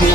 Now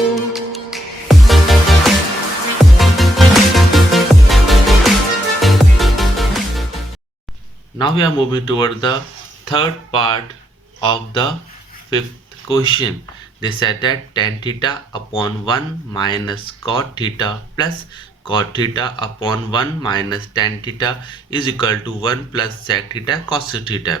we are moving toward the third part of the fifth question. They said that tan theta upon 1 minus cot theta plus cot theta upon 1 minus tan theta is equal to 1 plus sec theta cos theta.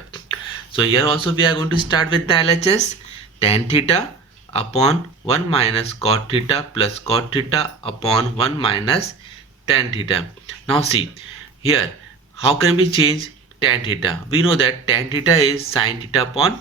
So here also we are going to start with the LHS. Tan theta upon 1 minus cot theta plus cot theta upon 1 minus tan theta. Now see here, how can we change tan theta? We know that tan theta is sin theta upon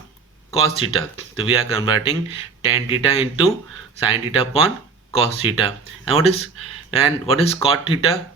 cos theta. So we are converting tan theta into sin theta upon cos theta. And what is cot theta?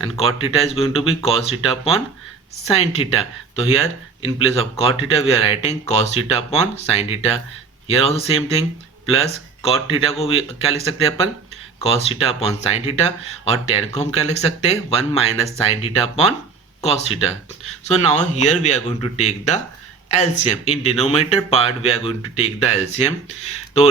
And cot theta is going to be cos theta upon sin theta. So here in place of cot theta we are writing cos theta upon sin theta. Here also same thing, plus cot theta को भी क्या लिख सकते हैं अपन, cos theta upon sin theta, और tan को हम क्या लिख सकते हैं, 1 minus sin theta upon cos theta. So now here we are going to take the LCM. In denominator part we are going to take the LCM. So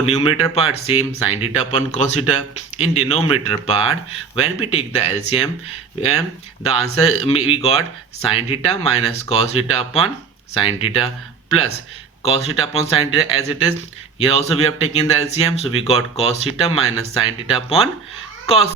numerator part same, sin theta upon cos theta. In denominator part when we take the LCM, the answer we got sin theta minus cos theta upon sin theta plus cos theta upon sin theta as it is. Here also we have taken the LCM, so we got cos theta minus sin theta upon cos.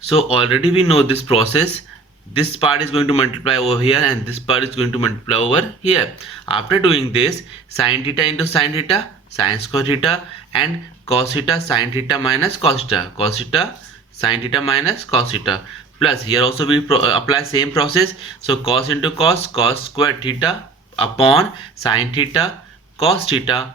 So already we know this process. This part is going to multiply over here and this part is going to multiply over here. After doing this, sin theta into sin theta, sin square theta, and cos theta sin theta minus cos theta, cos theta sin theta minus cos theta, plus here also we apply same process. So cos into cos, cos square theta upon sin theta cos theta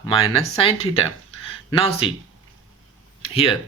minus sin theta. Now see here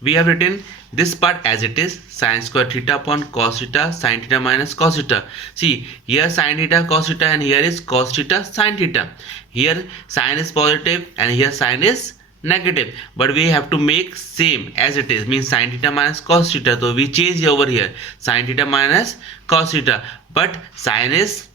we have written this part as it is, sin square theta upon cos theta sin theta minus cos theta. See here sin theta cos theta and here is cos theta sin theta. Here sin is positive and here sin is negative, but we have to make same as it is, means sin theta minus cos theta. So we change over here sin theta minus cos theta, but sin is,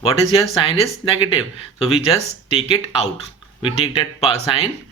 what is here, sin is negative, so we just take it out. We take that sign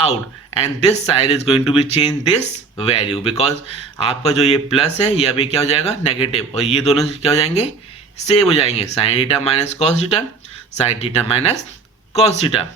out and this side is going to be change this value, because आपका जो ये plus है ये अभी क्या हो जाएगा negative, और ये दोनों क्या हो जाएंगे, सेम हो जाएंगे, sin theta minus cos theta, sin theta minus cos theta.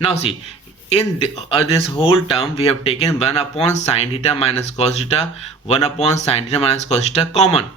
Now see in this whole term we have taken 1 upon sin theta minus cos theta, 1 upon sin theta minus cos theta common.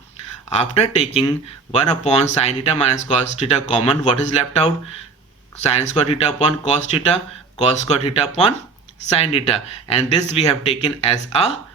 After taking 1 upon sin theta minus cos theta common, what is left out, sin square theta upon cos theta, cos square theta upon sin theta, and this we have taken as a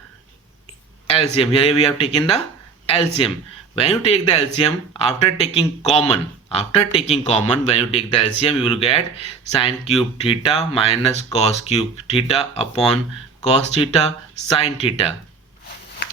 LCM. Here we have taken the LCM. When you take the LCM after taking common, when you take the LCM you will get sin cube theta minus cos cube theta upon cos theta sin theta.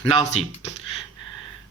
Now see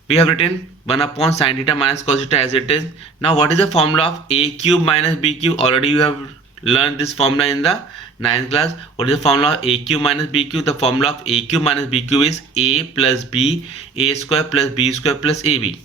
we have written 1 upon sin theta minus cos theta as it is. Now what is the formula of a cube minus b cube? Already you have learned this formula in the 9th class. What is the formula of a cube minus b cube? The formula of a cube minus b cube is a plus b, a square plus b square plus ab.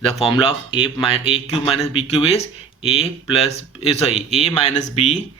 The formula of a cube minus b cube is a minus b,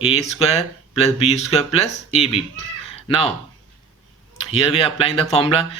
a square plus b square plus ab. Now here we are applying the formula,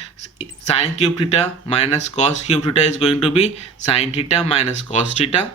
sin cube theta minus cos cube theta is going to be sin theta minus cos theta,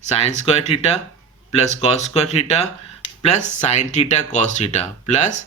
sin square theta plus cos square theta plus sin theta cos theta plus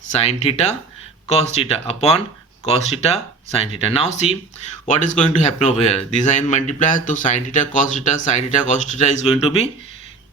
sin theta cos theta upon cos theta sin theta. Now see what is going to happen over here. These are in multiplier, so sin theta cos theta, sin theta cos theta is going to be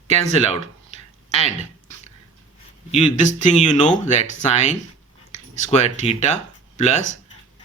cancel out, and this thing you know that sin square theta plus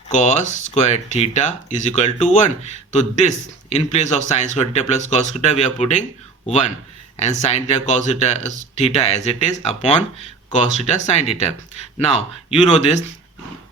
cos square theta is equal to 1. So this in place of sin square theta plus cos theta we are putting 1, and sin theta cos theta as it is upon cos theta sin theta. Now you know this,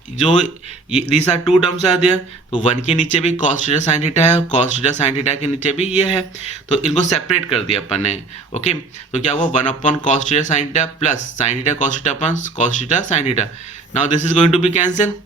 जो these are two terms are there, तो 1 के नीचे भी cos theta sin theta है, cos theta sin theta के नीचे भी ये है, तो इनको सेपरेट कर दिया अपन ने. ओके तो क्या हुआ 1 upon cos theta sin theta plus sin theta cos theta upon cos theta sin theta. Now this is going to be cancelled,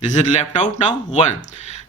this is left out now 1.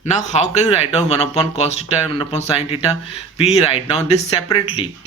Now how can you write down 1 upon cos theta and 1 upon sin theta? We write down this separately.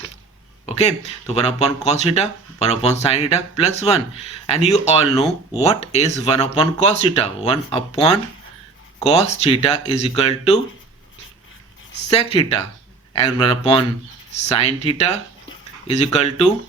Okay, so 1 upon cos theta, 1 upon sin theta plus 1. And you all know what is 1 upon cos theta. 1 upon cos theta is equal to sec theta, and 1 upon sin theta is equal to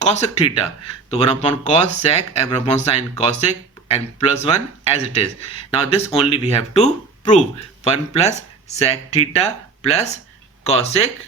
cosec theta. So 1 upon cos sec and 1 upon sin cosec and plus 1 as it is. Now this only we have to prove. 1 plus sec theta plus cosec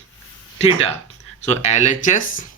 theta. So LHS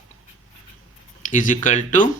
is equal to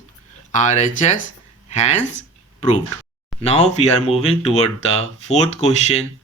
RHS, hence proved. Now we are moving toward the fourth question,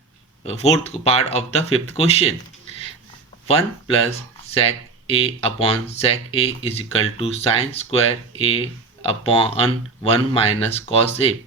fourth part of the fifth question. 1 plus sec a upon sec a is equal to sin square a upon 1 minus cos a.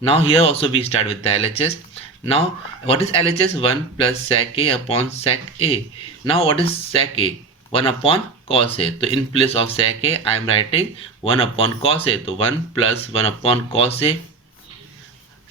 Now here also we start with the LHS. Now what is LHS? 1 plus sec a upon sec a. Now what is sec a? 1 upon cos a. So in place of sec a I am writing 1 upon cos a. So 1 plus 1 upon cos a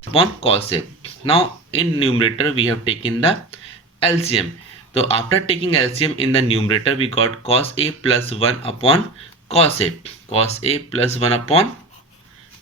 upon cos a. Now in numerator we have taken the LCM. So after taking LCM in the numerator we got cos a plus 1 upon cos a. Cos a plus 1 upon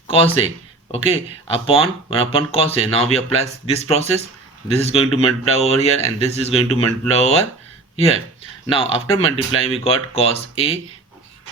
cos a. Okay, upon 1 upon cos a. Now we apply this process. This is going to multiply over here and this is going to multiply over here. Now after multiplying we got cos a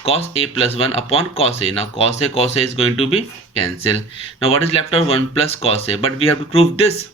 plus 1 upon cos a. Now cos a is going to be cancelled. Now what is left out? 1 plus cos a, but we have to prove this.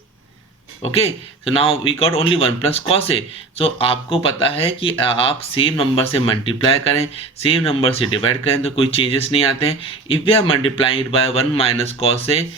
Okay, so now we got only 1 plus cos A. So आपको पता है कि आप same number से multiply करें, same number से divide करें तो कोई चेंजेस नहीं आते हैं. If we are multiplying it by 1 minus cos A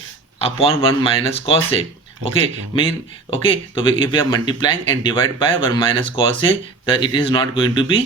upon 1 minus cos A, okay mean okay, so if we are multiplying and divide by 1 minus cos a, then it is not going to be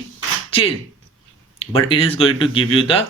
changed but it is going to give you the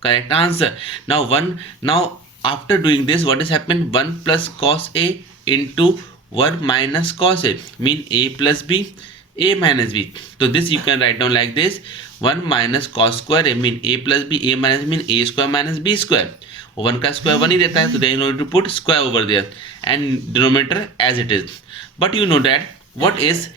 correct answer. Now after doing this, what has happened? 1 plus cos a into 1 minus cos a, mean a plus b, a minus b. So this you can write down like this: 1 minus cos square a, mean a plus b, a minus b, mean a square minus b square. 1 का square 1 ही रहता है, तो then you need to put square over there and denominator as it is. But you know that what is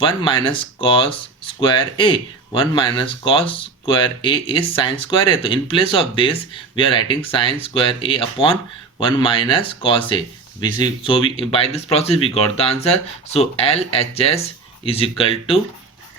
1 minus cos square a? 1 minus cos square a is sin square a. So in place of this we are writing sin square a upon 1 minus cos a. By this process we got the answer. So LHS is equal to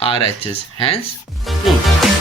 RHS, hence proved.